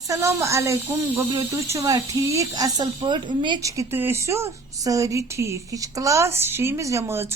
अस्सलाम वालेकुम गोब्रो तुवा ठीक असल पट उम्मीद कि तुसो सारी ठीक यह क्लास 6 जमात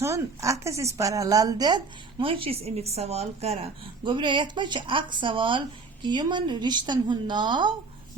अत पान लल दद वह अमिक सवाल करान गोब्रो यथ मह सवाल कि यमन रिश्तन हुंद नाव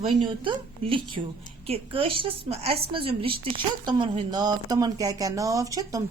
वनो तो लिखो कि कशरस मज रिश्ते तमन हुंद नाव तमन क्या क्या नाव तम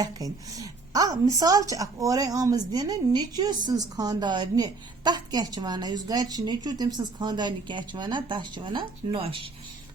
लेखन मिसाल और आमज दिन नीचू सज खानदारन तथ क्या वन गर नीचू तम सज खानदारन क्या वन तथ वन नोश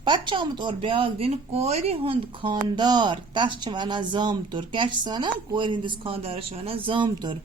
पे आमुत और ब्या दिन कोर हुंद खानदार तथ वन जामतुर क्या वन कोर हंदिस खानदारस वन जामतुर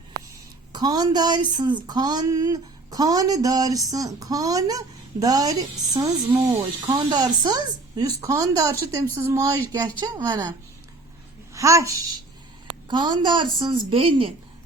खानदार खानदार सज मोज खानदार सज खानदार तम सज माज क्या वन हश खानदार सज बेन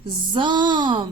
जाम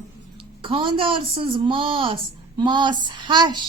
खानदार सज मास मास हश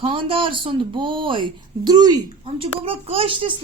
खानदार सुंद बोय द्रुय हम गोब्रो कशरस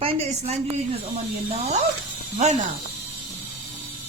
पन्नस लैंग्वेज मज यह नाव वन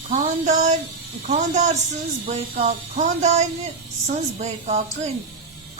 खानदार सज बय खानदार सज बय काकन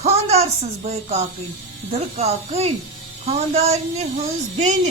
खानदार सज बय काकन दर काकन खानदारन हज बेन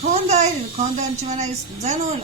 खानदार वन जनान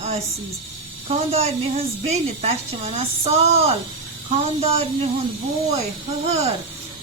खानदारन हज बेन तथ वन साल खानदारन हुंद बोय हहर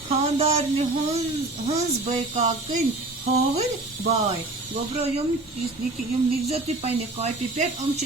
खानदारन हज बय काकन हौर बाय गोब्रो यम लिखो तुम पे कॉपी पे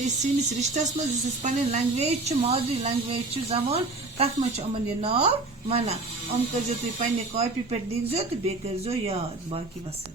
सनिस रिश्तस मज पे लैंग्वेज मादरी लैंग्वेज जबान तथ मज यह नाव वन कर तुम पे कॉपी पे लिखो तो बे कर याद बाकी वसल।